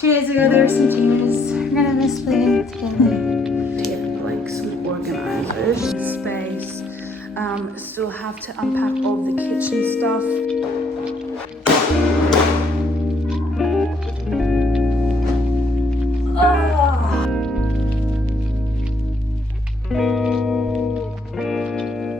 2 days ago there were some changes. We're gonna miss living together. To get like some organizers, space. Still have to unpack all the kitchen stuff.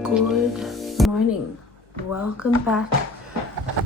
Good morning. Welcome back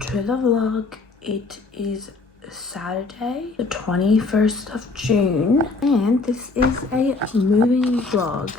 to the vlog. It is Saturday, the 21st of June, and this is a moving vlog.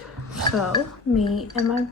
So, me and my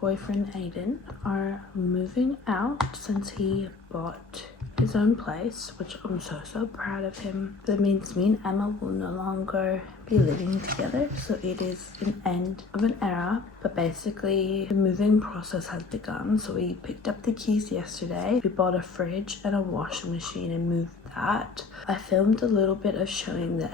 boyfriend Aiden are moving out since he bought his own place, which I'm so proud of him. That means me and Emma will no longer be living together, so it is an end of an era. But basically the moving process has begun. So we picked up the keys yesterday, we bought a fridge and a washing machine and moved that. I filmed a little bit of showing the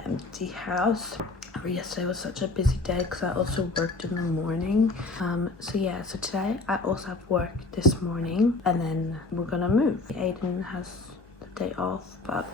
empty house. Yesterday was such a busy day because I also worked in the morning. So today I also have work this morning, and then we're gonna move. Aiden has the day off, but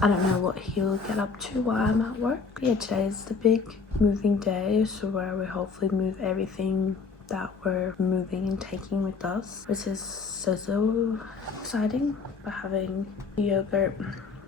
I don't know what he'll get up to while I'm at work. Yeah, today is the big moving day, so where we hopefully move everything that we're moving and taking with us, which is so exciting. But having yogurt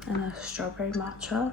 and a strawberry matcha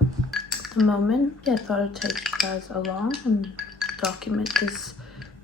the moment. Yeah, I thought I'd take you guys along and document this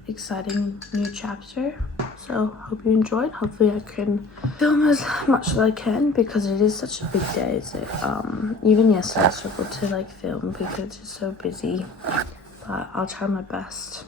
exciting new chapter. So hope you enjoyed. Hopefully I can film as much as I can because it is such a big day. Even yesterday I struggled to like film because it's so busy, but I'll try my best.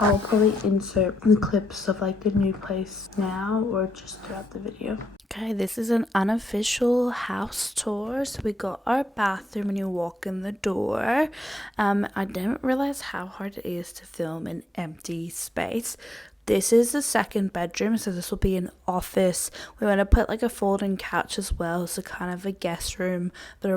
I'll probably insert the clips of like the new place now or just throughout the video. Okay, this is an unofficial house tour. So we got our bathroom when you walk in the door. I didn't realize how hard it is to film an empty space. This is the second bedroom, so this will be an office. We want to put like a folding couch as well, so kind of a guest room, but a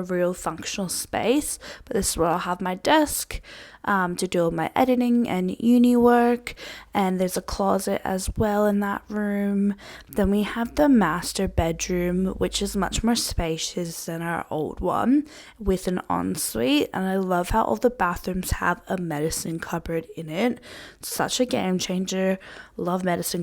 real functional space. But this is where I'll have my desk to do all my editing and uni work. And there's a closet as well in that room. Then we have the master bedroom, which is much more spacious than our old one, with an ensuite. And I love how all the bathrooms have a medicine cupboard in it. It's such a game changer. Love medicine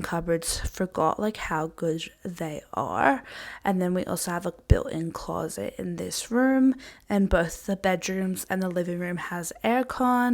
cupboards. Forgot like how good they are. And then we also have a built-in closet in this room, and both the bedrooms and the living room has aircon.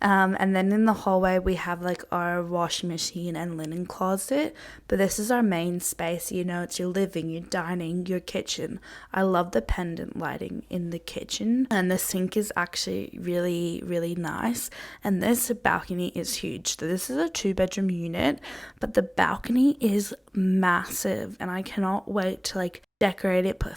And then in the hallway we have like our washing machine and linen closet. But this is our main space. You know, it's your living, your dining, your kitchen. I love the pendant lighting in the kitchen, and the sink is actually really nice. And this balcony is huge. So this is a 2-bedroom unit, but the balcony is massive, and I cannot wait to like decorate it, put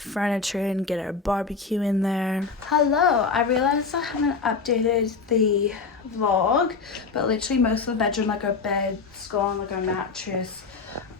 furniture and get our barbecue in there. Hello, I realized I haven't updated the vlog, but literally most of the bedroom, like our bed's gone, like our mattress,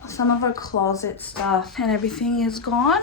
some of our closet stuff and everything is gone.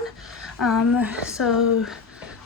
So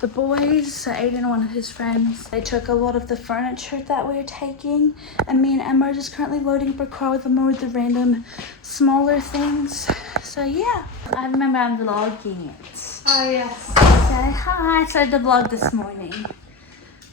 the boys, Aiden and one of his friends, they took a lot of the furniture that we were taking, and me and Emma are just currently loading up our car with more of the random smaller things. So yeah, I remember I'm vlogging it. Oh yes. Say hi. I started the vlog this morning.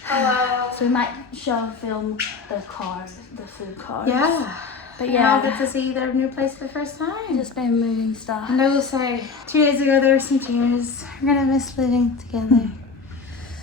Hello. So we might film the car, the food cars. Yeah. But Yeah, yeah, I'll get to see their new place for the first time. just been moving stuff. And I will say, 2 days ago there were some changes. We're gonna miss living together.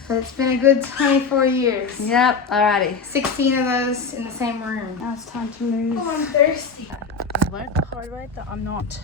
But it's been a good 24 years. Yep, alrighty. 16 of those in the same room. Now it's time to move. Oh, I'm thirsty. I learned the hard way that I'm not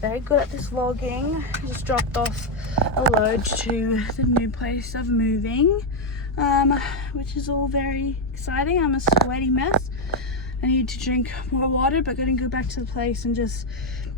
very good at this vlogging. I just dropped off a load to the new place of moving, which is all very exciting. I'm a sweaty mess. I need to drink more water, but gonna go back to the place and just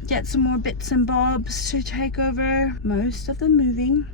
get some more bits and bobs to take over. Most of the moving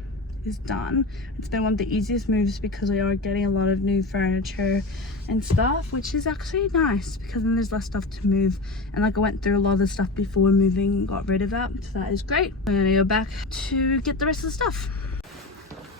is done. It's been one of the easiest moves because we are getting a lot of new furniture and stuff, which is actually nice because then there's less stuff to move. And like I went through a lot of the stuff before moving and got rid of that, so that is great. I'm gonna go back to get the rest of the stuff.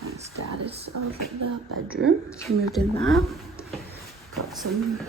That's status of the bedroom. So moved in that. Got some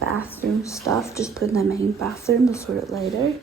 bathroom stuff, just put in the main bathroom, we'll sort it later.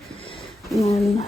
And then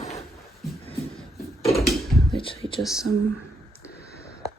literally just some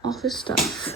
office stuff.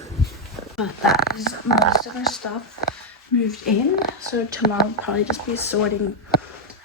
But that is most of our stuff moved in. So tomorrow will probably just be sorting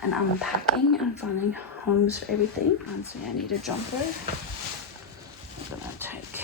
and unpacking and finding homes for everything. And so I need a jumper. I'm gonna take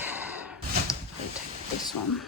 this one.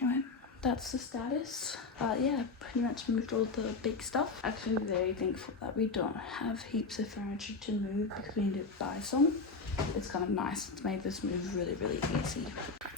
Anyway, that's the status. Yeah, pretty much moved all the big stuff. Actually very thankful that we don't have heaps of furniture to move because we need to buy some. It's kind of nice. It's made this move really, really easy.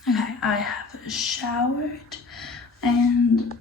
Okay, I have showered and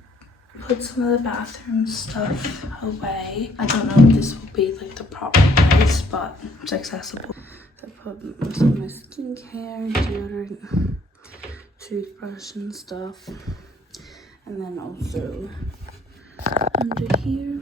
put some of the bathroom stuff away. I don't know if this will be like the proper place, but it's accessible. So I put most of my skincare, deodorant, toothbrush and stuff. And then also under here.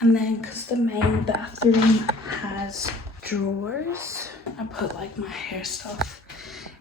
And then because the main bathroom has drawers, I put like my hair stuff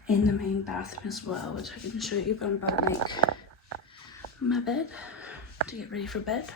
in the main bathroom as well, which I can show you, but I'm about to make my bed to get ready for bed.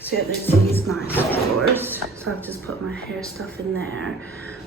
So yeah, there's these nice drawers, so I've just put my hair stuff in there.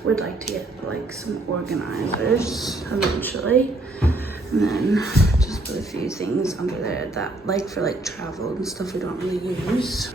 Would like to get like some organizers eventually, and then just put a few things under there that like for like travel and stuff we don't really use.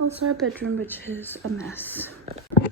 Also our bedroom, which is a mess.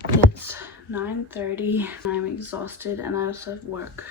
It's 9:30. I'm exhausted and I also have work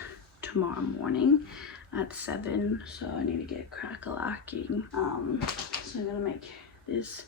tomorrow morning at 7, so I need to get crack-a-lacking. So I'm gonna make this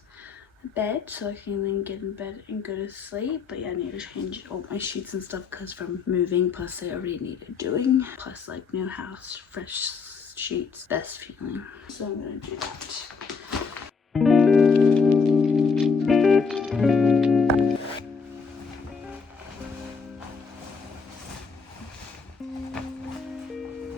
bed so I can then get in bed and go to sleep. But yeah, I need to change all my sheets and stuff because from moving, plus they already needed doing, plus like new house, fresh sheets, best feeling. So I'm gonna do that.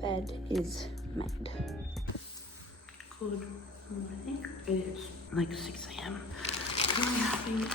Bed is made. Good morning. It is like 6 a.m. I'm having a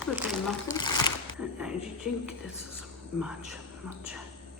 protein muffin, an energy drink. This is much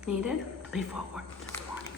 needed before work this morning.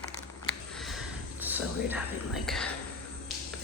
It's so weird having like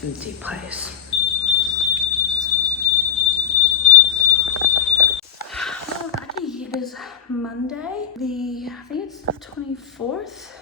empty place. Alrighty, it is Monday. I think it's the 24th.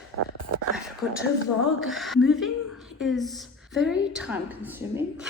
I forgot to vlog. Moving is very time consuming.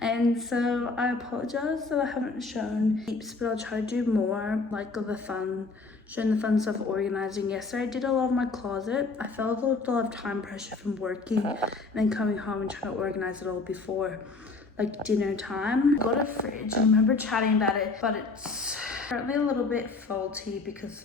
And so I apologize that I haven't shown heaps, but I'll try to do more, like of the fun, showing the fun stuff, organizing. Yesterday I did a lot of my closet. I felt a lot of time pressure from working and then coming home and trying to organize it all before like dinner time. Got a fridge. I remember chatting about it, but it's currently a little bit faulty because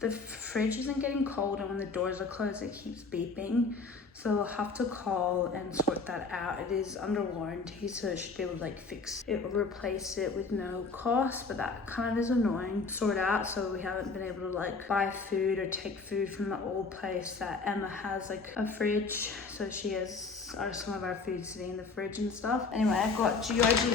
the fridge isn't getting cold, and when the doors are closed it keeps beeping. So I'll have to call and sort that out. It is under warranty, so I should be able to like fix it or replace it with no cost, but that kind of is annoying to sort out. So we haven't been able to like buy food or take food from the old place that Emma has like a fridge, so she has some of our food sitting in the fridge and stuff. Anyway, I got GRG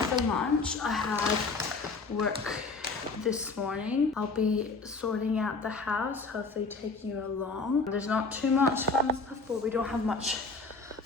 for lunch. I had work this morning. I'll be sorting out the house, hopefully taking you along. There's not too much fun stuff, but we don't have much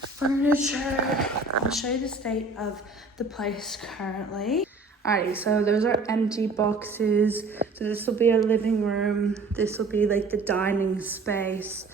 furniture. I'll show you the state of the place currently. Alrighty, so those are empty boxes. So this will be a living room. This will be like the dining space.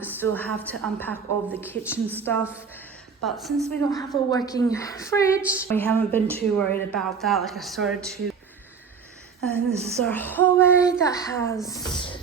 Still have to unpack all of the kitchen stuff. But since we don't have a working fridge, we haven't been too worried about that. Like I started to. And this is our hallway that has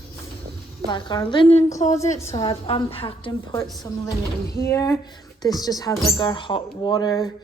like our linen closet. So I've unpacked and put some linen in here. This just has like our hot water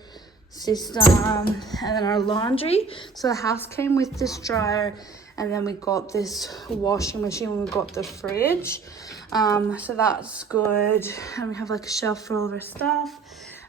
system and then our laundry. So the house came with this dryer, and then we got this washing machine when we got the fridge. So that's good. And we have like a shelf for all of our stuff.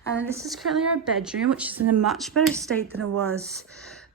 And this is currently our bedroom, which is in a much better state than it was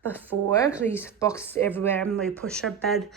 before, because we used to have boxes everywhere and we push our bed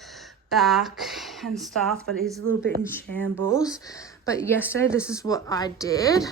back and stuff, but it is a little bit in shambles. But yesterday this is what I did.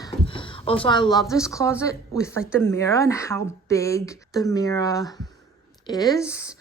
Also, I love this closet with like the mirror and how big the mirror is.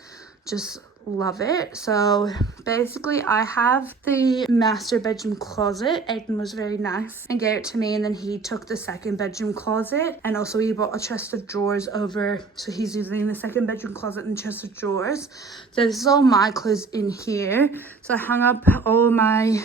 Just love it. So basically I have the master bedroom closet. Aiden was very nice and gave it to me, and then he took the second bedroom closet, and also he bought a chest of drawers over, so he's using the second bedroom closet and chest of drawers. So this is all my clothes in here. So I hung up all my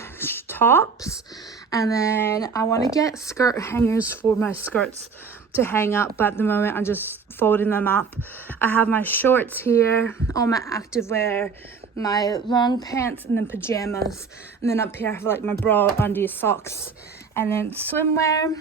tops, and then I want to get skirt hangers for my skirts to hang up, but at the moment I'm just folding them up. I have my shorts here, all my activewear, my long pants, and then pajamas, and then up here I have like my bra, undies, socks, and then swimwear.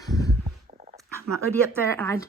I have my hoodie up there, and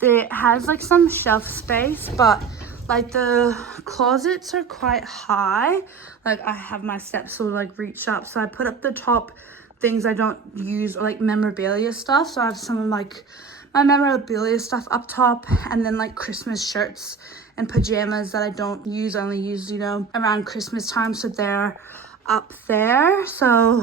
it has like some shelf space, but like the closets are quite high. Like I have my steps sort of like reach up, so I put up the top things I don't use, or like memorabilia stuff. So I have some of like my memorabilia stuff up top, and then like Christmas shirts and pajamas that I don't use, I only use, you know, around Christmas time, so they're up there. So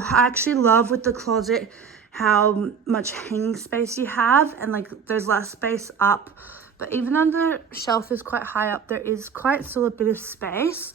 I actually love with the closet how much hanging space you have, and like there's less space up, but even though the shelf is quite high up, there is quite still a bit of space.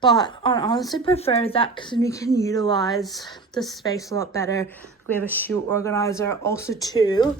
But I honestly prefer that because then you can utilize the space a lot better. We have a shoe organizer also too,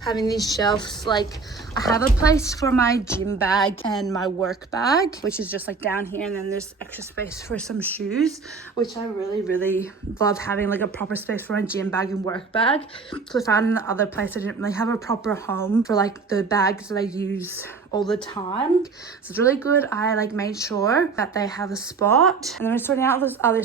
having these shelves. Like I have a place for my gym bag and my work bag, which is just like down here, and then there's extra space for some shoes, which I really love, having like a proper space for my gym bag and work bag. So I found in the other place I didn't really have a proper home for like the bags that I use all the time. So it's really good. I like made sure that they have a spot, and then we're sorting out this other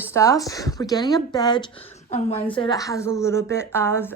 stuff. We're getting a bed on Wednesday that has a little bit of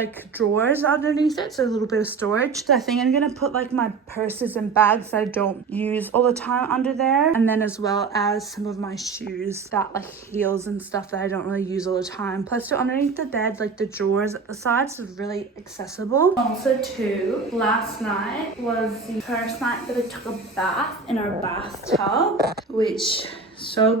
drawers underneath it, so a little bit of storage. So I think I'm gonna put like my purses and bags that I don't use all the time under there, and then as well as some of my shoes, that like heels and stuff that I don't really use all the time. Plus to underneath the bed, like the drawers at the sides is really accessible. Also too, last night was the first night that I took a bath in our bathtub, which so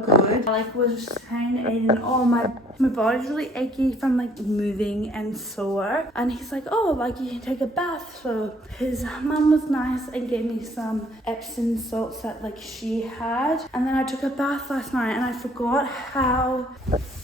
good. I like was saying to Aiden, oh my body's really achy from like moving and sore, and he's like, oh, like you can take a bath. So his mum was nice and gave me some Epsom salts that like she had, and then I took a bath last night, and I forgot how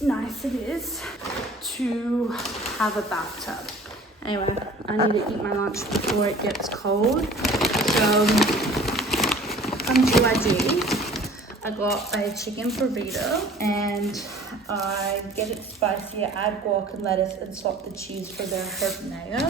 nice it is to have a bathtub. Anyway, I need to eat my lunch before it gets cold. So from GYG, I got a chicken burrito, and I get it spicy. I add guac and lettuce and swap the cheese for their herb mayo.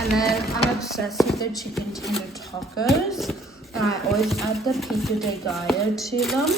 And then I'm obsessed with their chicken tender tacos, and I always add the pico de gallo to them.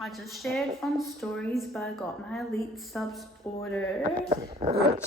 I just shared on stories, but I got my Elite Subs order, which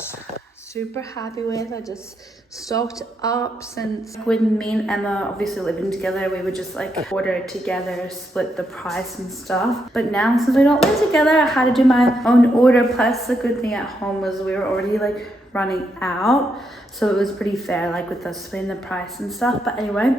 super happy with. I just stocked up since when me and Emma obviously living together, we would just like order it together, split the price and stuff. But now since we don't live together, I had to do my own order. Plus the good thing at home was we were already like running out, so it was pretty fair like with us splitting the price and stuff. But anyway,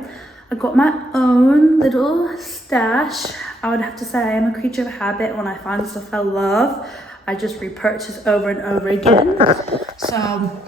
I got my own little stash. I would have to say I am a creature of habit. When I find stuff I love, I just repurchase over and over again. So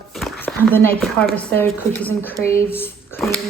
the Naked Harvester cookies and cream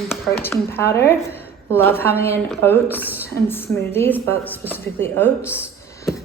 protein powder. Love having it in oats and smoothies, but specifically oats.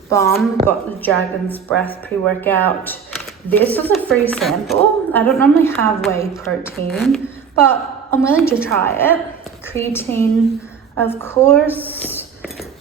Bomb. Got the Dragon's Breath pre-workout. This was a free sample. I don't normally have whey protein, but I'm willing to try it. Creatine, of course.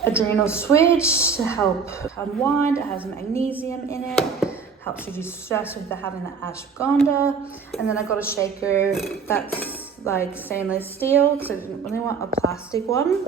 Adrenal Switch to help unwind. It has magnesium in it. Helps reduce stress with having the ashwagandha. And then I got a shaker that's like stainless steel because I didn't really want a plastic one.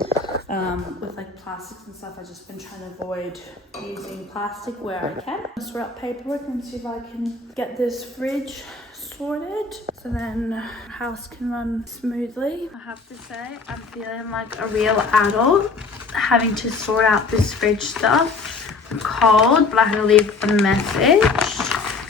With like plastics and stuff, I've just been trying to avoid using plastic where I can. I'll sort out paperwork and see if I can get this fridge sorted, so then house can run smoothly. I have to say, I'm feeling like a real adult having to sort out this fridge stuff. I'm cold, but I had to leave a message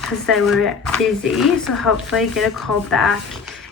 because they were busy, so hopefully get a call back.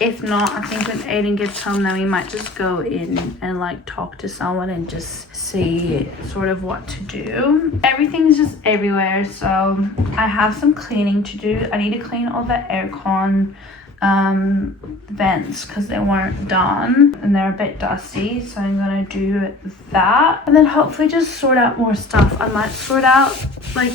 If not, I think when Aiden gets home, then we might just go in and like talk to someone and just see sort of what to do. Everything's just everywhere, so I have some cleaning to do. I need to clean all the aircon vents because they weren't done and they're a bit dusty, so I'm gonna do that and then hopefully just sort out more stuff. I might sort out like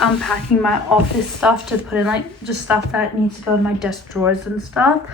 unpacking my office stuff to put in like just stuff that needs to go in my desk drawers and stuff.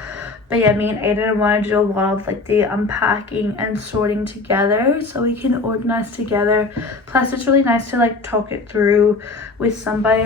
But yeah, me and Aiden want to do a lot of like the unpacking and sorting together so we can organize together. Plus it's really nice to like talk it through with somebody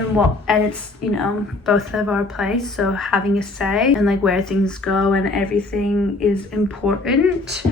and it's, you know, both of our place, so having a say and like where things go and everything is important.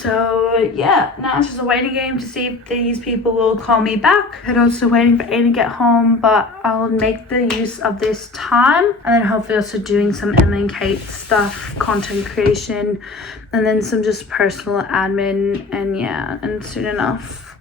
So yeah, now it's just a waiting game to see if these people will call me back. I'm also waiting for Aiden to get home, but I'll make the use of this time and then hopefully also doing some Emma and Kate stuff, content creation, and then some just personal admin. And yeah, and soon enough,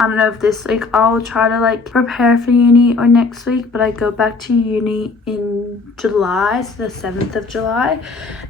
I don't know if this week I'll try to like prepare for uni or next week, but I go back to uni in July, so the 7th of July.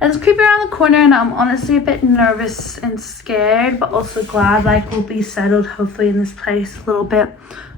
And it's creeping around the corner and I'm honestly a bit nervous and scared, but also glad like we'll be settled hopefully in this place a little bit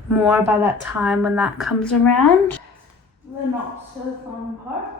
more by that time when that comes around. The not so fun part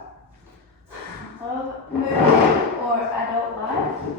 of moving or adult life is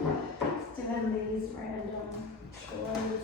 doing these random chores.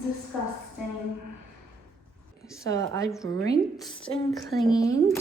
Disgusting. So I've rinsed and cleaned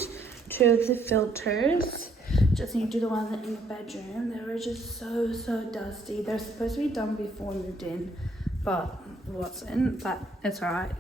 2 of the filters. Just need to do the one in the bedroom. They were just so dusty. They're supposed to be done before we moved in, but wasn't. But it's alright.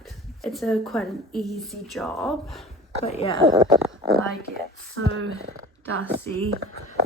It's quite an easy job. But yeah, like it's so dusty.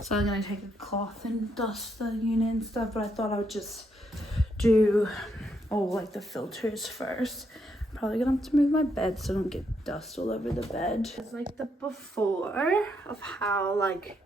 So I'm gonna take a cloth and dust the unit and stuff. But I thought I would just do all like the filters first. I'm probably gonna have to move my bed so I don't get dust all over the bed. It's like the before of how like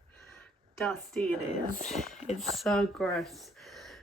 dusty it is. It's so gross.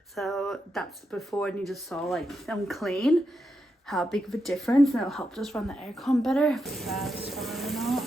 So that's the before, and you just saw like them clean, how big of a difference, and it'll help just run the aircon better. If that's coming or not.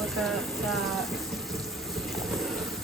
Look at that.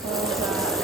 All that.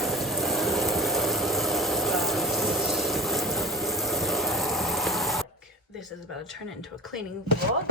This is about to turn it into a cleaning vlog.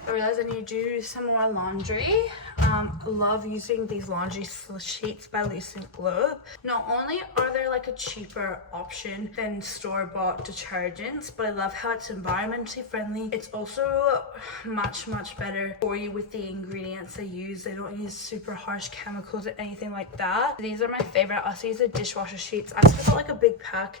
I realized I need to do some more laundry. I love using these laundry sheets by Lucent Globe. Not only are they like a cheaper option than store-bought detergents, but I love how it's environmentally friendly. It's also much better for you with the ingredients they use. They don't use super harsh chemicals or anything like that. These are my favorite. I also use the dishwasher sheets. I just got like a big pack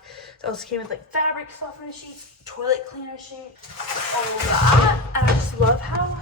that also came with like fabric softener sheets, toilet cleaner sheets, all that. And I just love how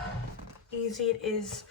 easy it is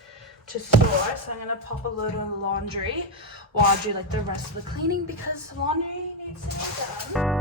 to store. So I'm gonna pop a load on the laundry while I do like the rest of the cleaning because laundry needs to be done.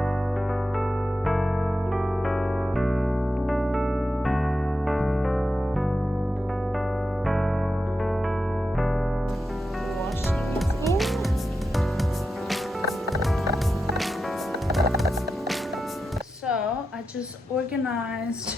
So I just organized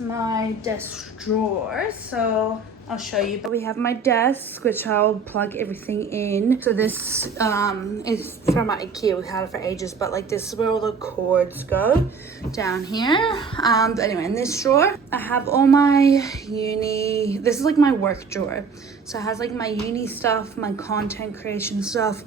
my desk drawers, so I'll show you. We have my desk, which I'll plug everything in. So this is from my IKEA. We had it for ages, but like this is where all the cords go down here. But anyway, in this drawer I have all my uni. This is like my work drawer, so it has like my uni stuff, my content creation stuff,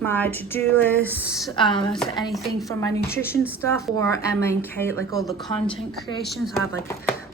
my to-do list, so anything from my nutrition stuff, or Emma and Kate, like all the content creation. So I have like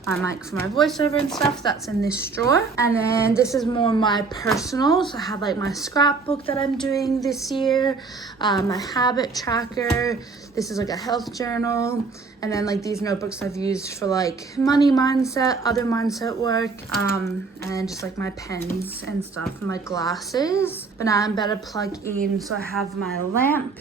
my mic for my voiceover and stuff. That's in this drawer. And then this is more my personal, so I have like my scrapbook that I'm doing this year, my habit tracker. This is like a health journal, and then like these notebooks I've used for like money mindset, other mindset work, and then just like my pens and stuff, my glasses. But now I'm about to plug in, so I have my lamp,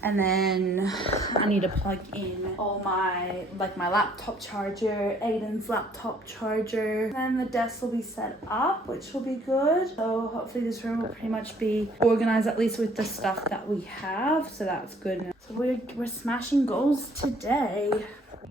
and then I need to plug in all my, like my laptop charger, Aiden's laptop charger. Then the desk will be set up, which will be good. So hopefully this room will pretty much be organized, at least with the stuff that we have. So that's good. So we're smashing goals today.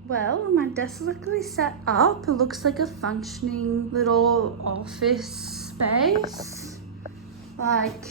Well, my desk is luckily set up. It looks like a functioning little office space. Like,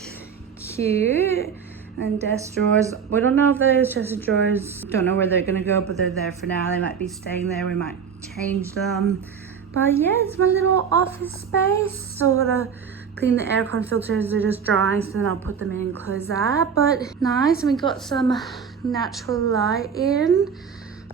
cute. And desk drawers. We don't know if those chest of drawers, don't know where they're gonna go, but they're there for now. They might be staying there. We might change them. But yeah, it's my little office space. Still gotta clean the aircon filters. They're just drying, so then I'll put them in and close that. But nice, and we got some natural light in.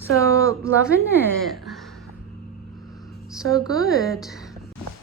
So loving it. So good.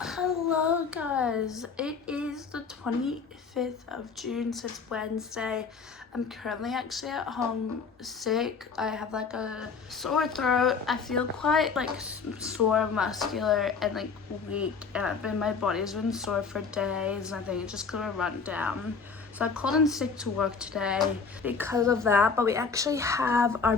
Hello guys, it is the 25th of June, so it's Wednesday. I'm currently actually at home sick. I have like a sore throat. I feel quite like sore, muscular, and like weak, and my body's been sore for days. I think it's just gonna run down. So I called in sick to work today because of that, but we actually have our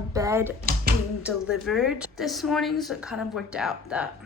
bed being delivered this morning, so it kind of worked out that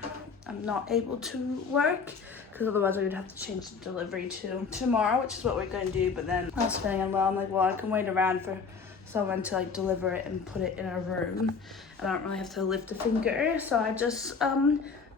I'm not able to work, because otherwise I would have to change the delivery to tomorrow, which is what we're going to do. But then I was feeling unwell. I'm like, well, I can wait around for someone to like deliver it and put it in our room, and I don't really have to lift a finger. So I just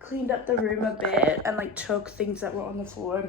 cleaned up the room a bit and like took things that were on the floor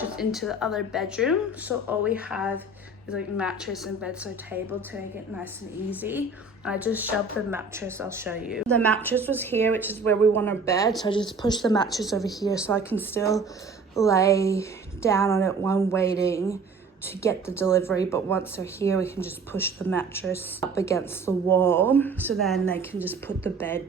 just into the other bedroom. So all we have is like mattress and bedside table to make it nice and easy. I just shoved the mattress, I'll show you. The mattress was here, which is where we want our bed. So I just pushed the mattress over here so I can still lay down on it while I'm waiting to get the delivery. But once they're here, we can just push the mattress up against the wall. So then they can just put the bed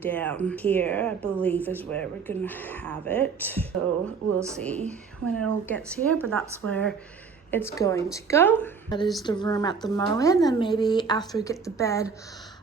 down. Here, I believe, is where we're gonna have it. So we'll see when it all gets here, but that's where it's going to go. That is the room at the moment. And maybe after we get the bed,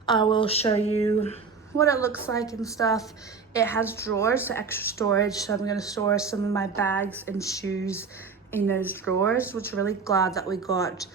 I will show you what it looks like and stuff. It has drawers, so extra storage, so I'm going to store some of my bags and shoes in those drawers, which I'm really glad that we got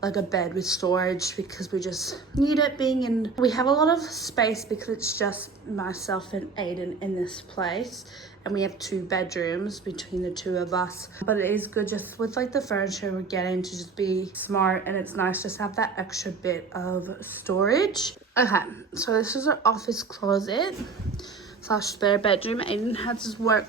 like a bed with storage, because we just need it being in. We have a lot of space because it's just myself and Aiden in this place, and we have 2 bedrooms between the 2 of us. But it is good just with like the furniture we're getting to just be smart, and it's nice just to have that extra bit of storage. Okay, so this is our office closet / spare bedroom. Aiden has his work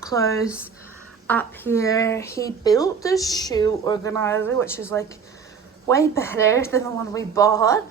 clothes up here. He built this shoe organizer, which is like way better than the one we bought.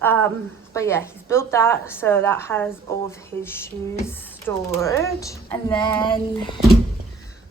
But yeah, he's built that, so that has all of his shoes stored. And then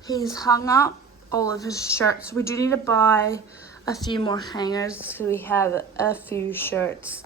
he's hung up all of his shirts. We do need to buy a few more hangers, so we have a few shirts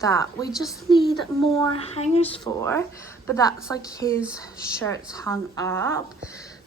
that we just need more hangers for, but that's like his shirts hung up.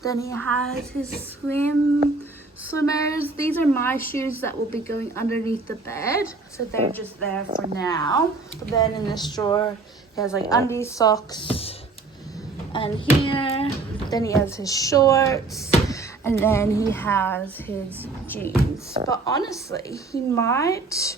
Then he has his swimmers. These are my shoes that will be going underneath the bed, so they're just there for now. But then in this drawer he has like undies, socks, and here then he has his shorts, and then he has his jeans. But honestly, he might,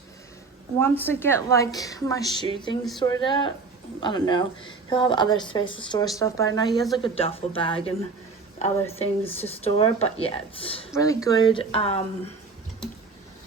once I get like my shoe thing sorted out, I don't know, he'll have other space to store stuff, but I know he has like a duffel bag and other things to store. But yeah, it's really good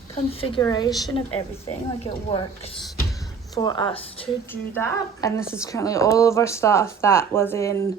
configuration of everything. Like, it works for us to do that. And this is currently all of our stuff that was in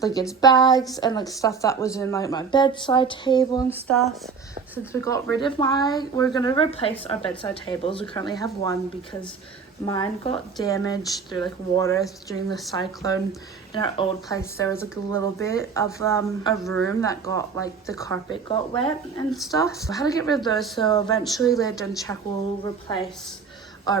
like its bags, and like stuff that was in like my bedside table and stuff. Since we got rid of we're gonna replace our bedside tables. We currently have one because mine got damaged through like water during the cyclone. In our old place there was like a little bit of a room that got like the carpet got wet and stuff, so I had to get rid of those. So eventually later down the track we'll replace our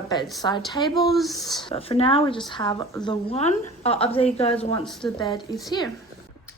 bedside tables, but for now we just have the one. I'll update you guys once the bed is here.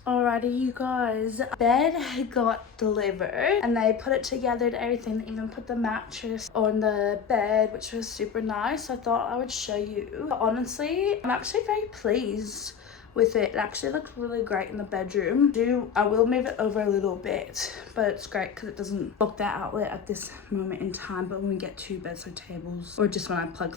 Alrighty, you guys, bed got delivered and they put it together and everything. They even put the mattress on the bed, which was super nice. I thought I would show you. But honestly, I'm actually very pleased with it. It actually looks really great in the bedroom. I will move it over a little bit, but it's great because it doesn't block that outlet at this moment in time. But when we get 2 bedside tables, or just when I plug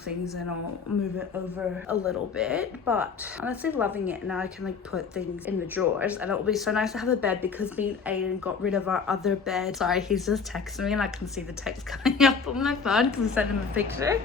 things in, I'll move it over a little bit. But honestly, loving it. Now I can like put things in the drawers, and it will be so nice to have a bed, because me and Aiden got rid of our other bed. Sorry, he's just texting me and I can see the text coming up on my phone because I sent him a picture.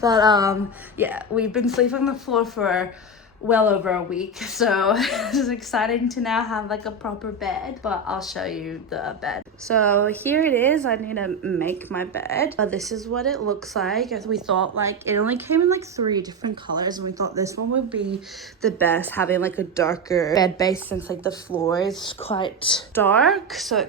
But yeah, we've been sleeping on the floor for well over a week, so it's exciting to now have like a proper bed, but I'll show you the bed. So here it is. I need to make my bed, but this is what it looks like. We thought like it only came in like 3 different colors, and we thought this one would be the best, having like a darker bed base, since like the floor is quite dark, so it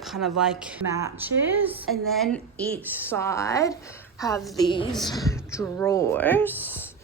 kind of like matches. And then each side have these drawers,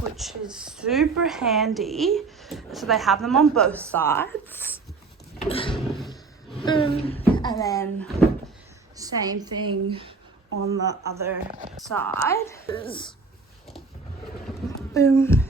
which is super handy. So they have them on both sides. And then same thing on the other side. Boom.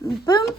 Boom.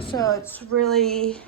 So it's really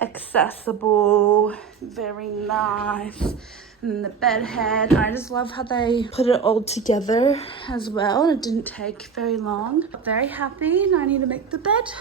accessible, very nice. And the bed head, I just love how they put it all together as well. It didn't take very long. Very happy. Now I need to make the bed.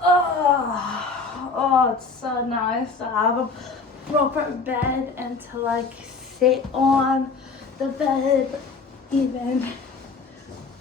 Oh, it's so nice to have a proper bed and to like sit on the bed, even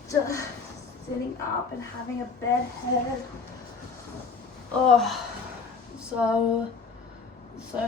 just sitting up and having a bed head. Oh, so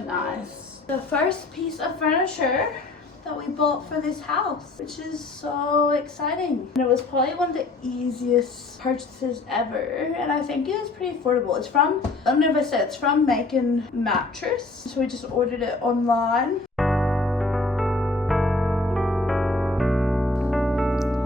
nice. The first piece of furniture that we bought for this house, which is so exciting. And it was probably one of the easiest purchases ever, and I think it is pretty affordable. It's from, I don't know if I said, it's from Macon Mattress, so we just ordered it online.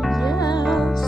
Yes,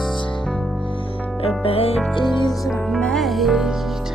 the bed is made.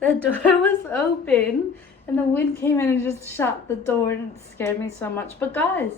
The door was open and the wind came in and just shut the door, and it scared me so much. But guys,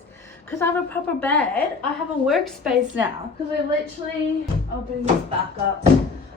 because I have a proper bed, I have a workspace now. Because we literally, I'll bring this back up.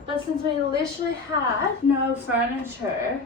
But since we literally had no furniture,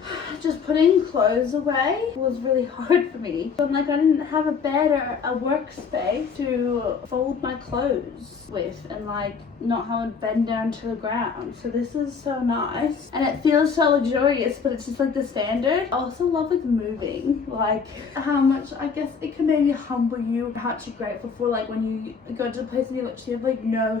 just putting clothes away was really hard for me. So I'm like, I didn't have a bed or a workspace to fold my clothes with and like not have it bend down to the ground. So this is so nice. And it feels so luxurious, but it's just like the standard. I also love with moving, like how much, I guess it can maybe humble you how much you're grateful for, like when you go to a place and you literally have like no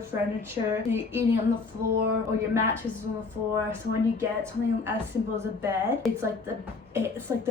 furniture, and you're eating on the floor or your mattress is on the floor. So when you get something as simple as a bed, it's like the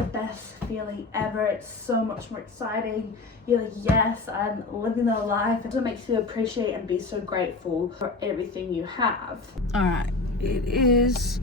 best feeling ever. It's so much more exciting. You're like, yes, I'm living the life. It also makes you appreciate and be so grateful for everything you have. All right, it is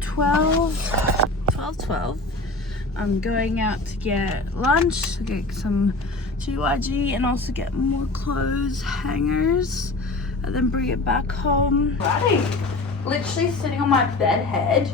12:12. I'm going out to get lunch, to get some GYG, and also get more clothes hangers, and then bring it back home. Right, literally sitting on my bed head,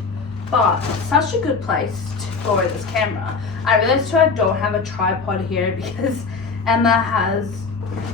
but such a good place for this camera. I realized too I don't have a tripod here because Emma has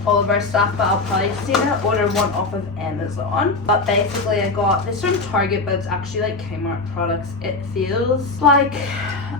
all of our stuff, but I'll probably just need to order one off of Amazon. But basically I got this from Target, but it's actually like Kmart products. It feels like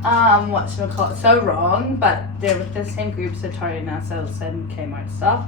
whatchamacallit, so wrong, but they're with the same groups of Target now, so same Kmart stuff.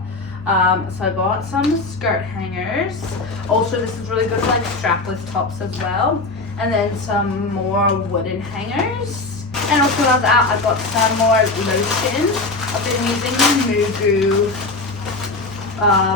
So I bought some skirt hangers. Also, this is really good for like strapless tops as well. And then some more wooden hangers. And also when I was out, I got some more lotion. I've been using the Mugu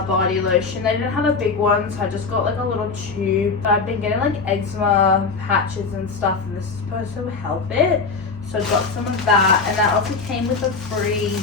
body lotion. They didn't have a big one, so I just got like a little tube. But I've been getting like eczema patches and stuff, and this is supposed to help it. So I got some of that, and that also came with a free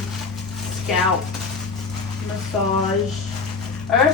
scalp massage.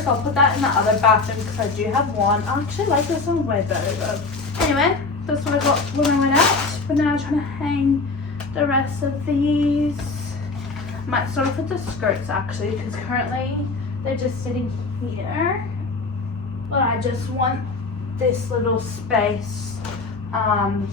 So I'll put that in the other bathroom because I do have one. I actually like this one way better though. Anyway, that's what I got when I went out. But now I'm trying to hang the rest of these. I might start off with the skirts actually, because currently they're just sitting here. But I just want this little space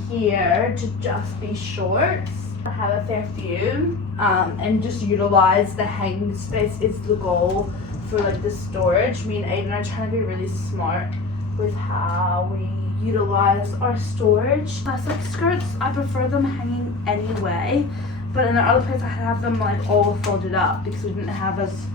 here to just be shorts. I have a fair few, and just utilize the hanging space is the goal for like the storage. Me and Aiden are trying to be really smart with how we utilize our storage. That's like skirts, I prefer them hanging anyway, but in the other place I have them like all folded up because we didn't have as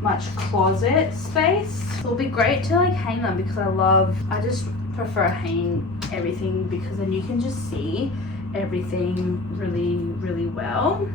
much closet space. So it'll be great to like hang them because I just prefer hanging everything because then you can just see everything really, really well.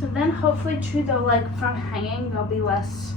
So then hopefully too, they'll like from hanging, they'll be less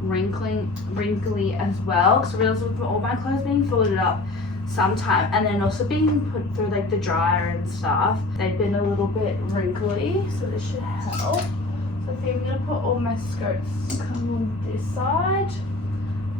wrinkly as well. Because I realized with all my clothes being folded up sometime and then also being put through like the dryer and stuff, they've been a little bit wrinkly. So this should help. So I think I'm gonna put all my skirts kind of on this side.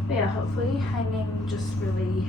But yeah, hopefully hanging just really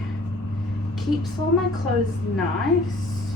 keeps all my clothes nice.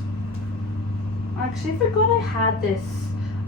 I actually forgot I had this.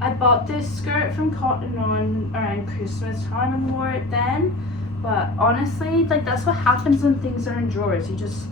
I bought this skirt from Cotton On around Christmas time and wore it then. But honestly, like that's what happens when things are in drawers. You just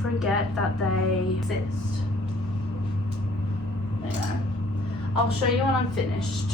forget that they exist. There you go. I'll show you when I'm finished.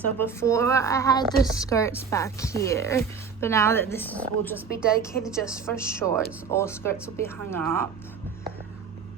So before I had the skirts back here, but now that this will just be dedicated just for shorts, all skirts will be hung up.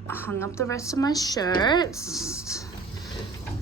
I hung up the rest of my shirts.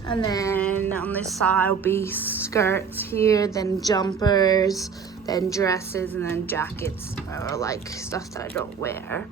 And then on this side will be skirts here, then jumpers, then dresses, and then jackets, or like stuff that I don't wear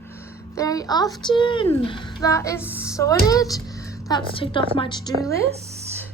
very often. That is sorted. That's ticked off my to-do list.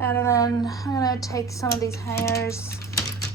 And then I'm gonna take some of these hangers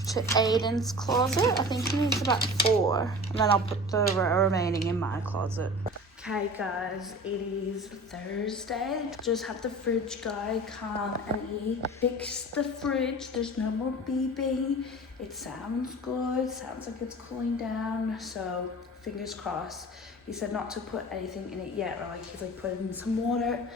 to Aiden's closet. I think he needs about 4. And then I'll put the remaining in my closet. Okay guys, it is Thursday. Just had the fridge guy come and he fixed the fridge. There's no more beeping. It sounds good. Sounds like it's cooling down. So fingers crossed. He said not to put anything in it yet, or like he's like putting some water in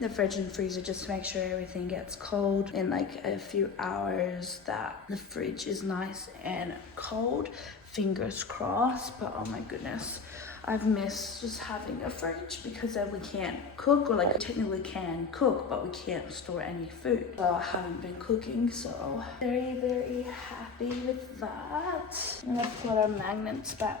the fridge and freezer just to make sure everything gets cold in like a few hours, that the fridge is nice and cold. Fingers crossed. But oh my goodness, I've missed just having a fridge, because then we can't cook, or like we technically can cook, but we can't store any food. So I haven't been cooking, so very happy with that. I'm gonna put our magnets back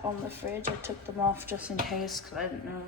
on the fridge. I took them off just in case, because I didn't know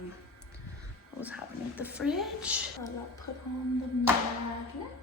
what was happening with the fridge. I'll put on the magnets.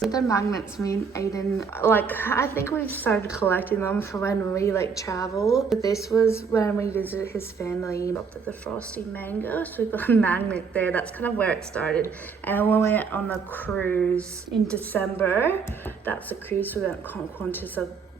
The magnets, me and Aiden, like, I think we started collecting them for when we like travel. But this was when we visited his family up at the Frosty Mango, so we've got a magnet there. That's kind of where it started. And when we went on a cruise in December, that's a cruise we went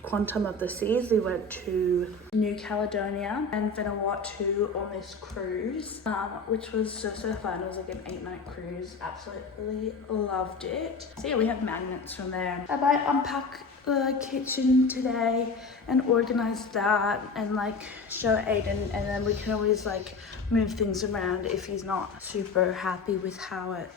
Quantum of the Seas. We went to New Caledonia and Vanuatu on this cruise, which was so fun. It was like an 8-night cruise. Absolutely loved it. So yeah, we have magnets from there. I might unpack the kitchen today and organize that and like show Aiden, and then we can always like move things around if he's not super happy with how it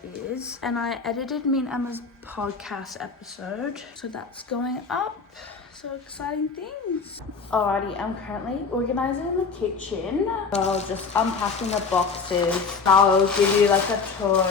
is. And I edited me and Emma's podcast episode, so that's going up. So exciting things. Alrighty, I'm currently organizing the kitchen. So just unpacking the boxes. I'll give you like a tour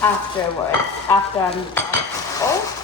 afterwards, after I'm done. Oh.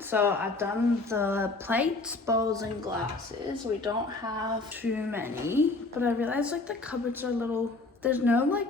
So I've done the plates, bowls, and glasses. We don't have too many, but I realized like the cupboards are a little, there's no like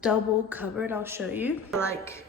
double cupboard. I'll show you. Like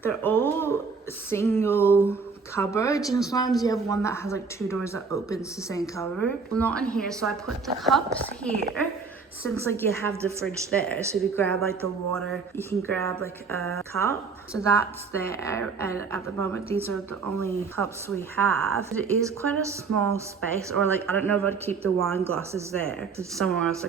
they're all single cupboards. You know, sometimes you have one that has like 2 doors that opens the same cupboard. Well, not in here. So I put the cups here, since like you have the fridge there, so if you grab like the water, you can grab like a cup. So that's there, and at the moment these are the only cups we have. It is quite a small space, or like I don't know if I'd keep the wine glasses there. So somewhere else I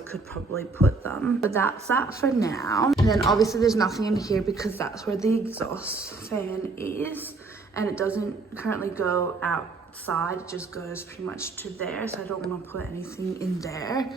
could probably put them, but that's that for now. And then obviously there's nothing in here because that's where the exhaust fan is, and it doesn't currently go outside, it just goes pretty much to there. So I don't want to put anything in there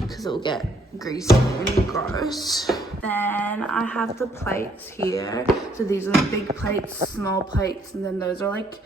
because it'll get greasy and gross. Then I have the plates here. So these are the big plates, small plates, and then those are like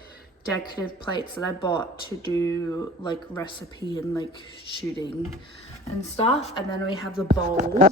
decorative plates that I bought to do like recipe and like shooting and stuff. And then we have the bowls.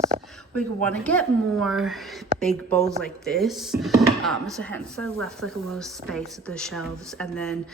We want to get more big bowls like this, so hence I left like a lot of space at the shelves. And then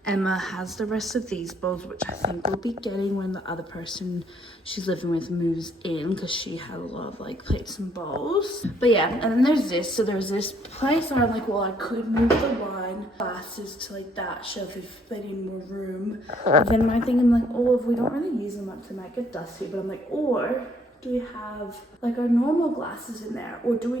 Emma has the rest of these bowls, which I think we'll be getting when the other person she's living with moves in, because she had a lot of like plates and bowls. But yeah, and then there's this. So there's this place where I'm like, well, I could move the wine glasses to like that shelf if they need more room. But then my thing, I'm like, oh, if we don't really use them much, they might get dusty. But I'm like, or do we have like our normal glasses in there, or do we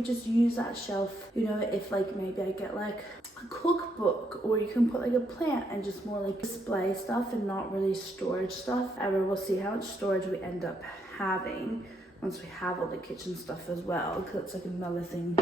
just use that shelf, you know, if like maybe I get like a cookbook, or you can put like a plant and just more like display stuff and not really storage stuff. We'll see how much storage we end up having once we have all the kitchen stuff as well, because it's like another thing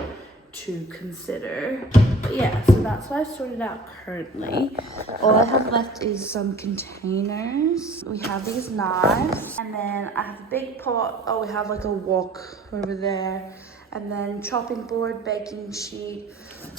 to consider. But yeah, so that's what I've sorted out currently. All I have left is some containers. We have these knives, and then I have a big pot. Oh, we have like a wok over there, and then chopping board, baking sheet,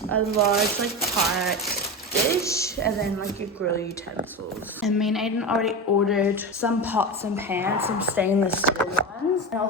a large like Pyrex dish, and then like your grill utensils. And me and Aiden already ordered some pots and pans, some stainless steel ones. And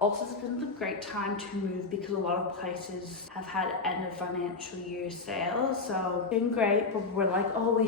also, it's been a great time to move because a lot of places have had end of financial year sales. So it's been great, but we're like, oh, we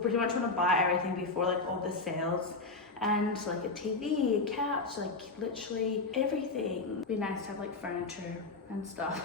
pretty much want to buy everything before like all the sales. And so like a TV, a couch, like literally everything. It'd be nice to have like furniture and stuff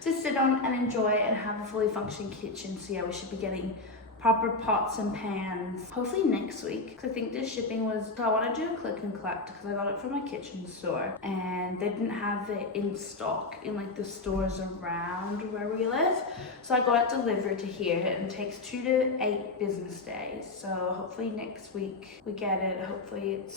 to sit on and enjoy and have a fully functioning kitchen. So yeah, we should be getting proper pots and pans hopefully next week. I think this shipping was, so I want to do a click and collect because I got it from my kitchen store and they didn't have it in stock in like the stores around where we live. So I got it delivered to here, and it takes 2 to 8 business days. So hopefully next week we get it. Hopefully it's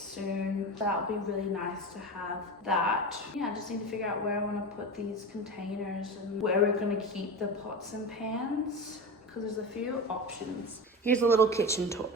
soon. So that would be really nice to have that. Yeah, I just need to figure out where I want to put these containers and where we're going to keep the pots and pans, because there's a few options. Here's a little kitchen tour.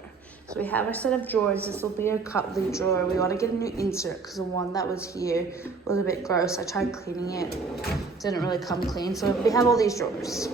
So we have our set of drawers. This will be our cutlery drawer. We want to get a new insert because the one that was here was a bit gross. I tried cleaning it, didn't really come clean. So we have all these drawers.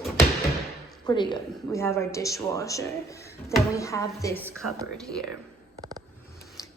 Pretty good. We have our dishwasher. Then we have this cupboard here.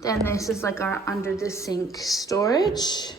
Then this is like our under the sink storage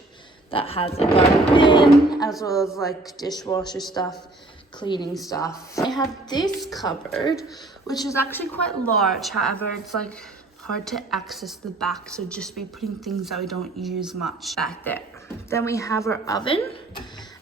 that has like our bin as well as like dishwasher stuff, cleaning stuff. I have this cupboard, which is actually quite large. However, it's like hard to access the back, so just be putting things that we don't use much back there. Then we have our oven,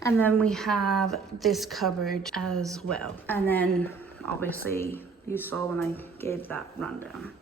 and then we have this cupboard as well. And then obviously you saw when I gave that rundown.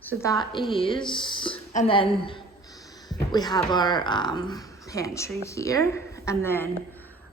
So that is, and then we have our pantry here, and then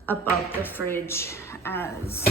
above the fridge as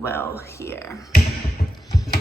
well here,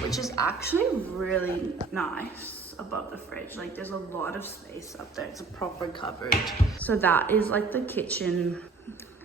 which is actually really nice above the fridge. Like there's a lot of space up there. It's a proper cupboard. So that is like the kitchen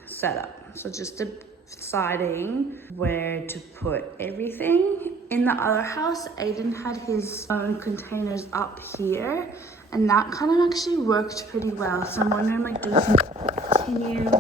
setup. So just deciding where to put everything. In the other house, Aiden had his own containers up here, and that kind of actually worked pretty well. So I'm wondering, like, do we continue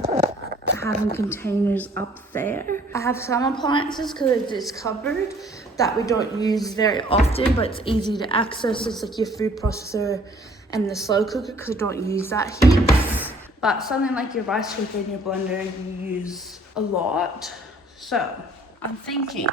having containers up there? I have some appliances because it's this cupboard that we don't use very often, but it's easy to access. It's like your food processor and the slow cooker, because we don't use that heat. But something like your rice cooker and your blender, you use a lot. So I'm thinking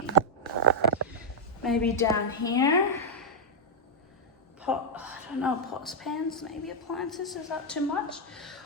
maybe down here, I don't know, pots, pans, maybe appliances. Is that too much?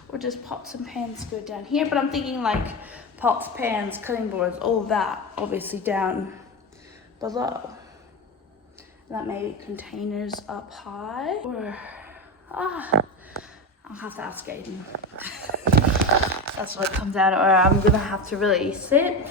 Or does pots and pans go down here? But I'm thinking like pots, pans, cutting boards, all that obviously down below. That maybe containers up high, or I'll have to ask Aiden. That's what comes out, or I'm gonna have to really sit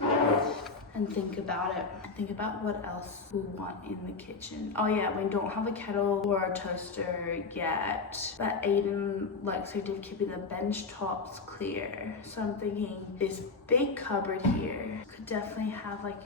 and think about it. Think about what else we want in the kitchen. Oh yeah, we don't have a kettle or a toaster yet, but Aiden likes her to keep the bench tops clear. So I'm thinking this big cupboard here could definitely have like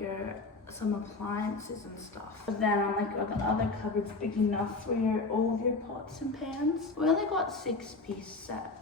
some appliances and stuff. But then I'm like, are the other cupboards big enough for all of your pots and pans? We only got 6-piece set.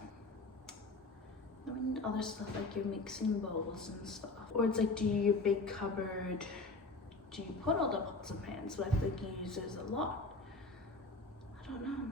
Then we need other stuff like your mixing bowls and stuff. Or it's like, do your big cupboard do you put all the pots and pans? But I think he uses a lot. I don't know.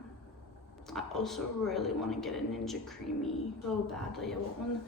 I also really want to get a Ninja Creamy so badly. I want one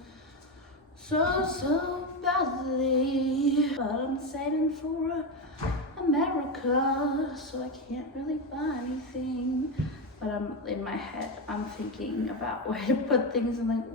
so badly. But I'm saving for America, so I can't really buy anything. But I'm in my head, I'm thinking about where to put things and like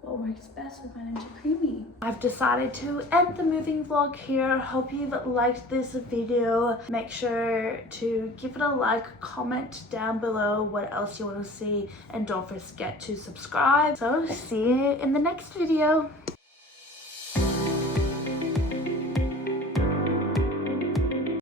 what works best with my Ninja Creamy. I've decided to end the moving vlog here. Hope you've liked this video. Make sure to give it a like, comment down below what else you want to see, and don't forget to subscribe. So see you in the next video.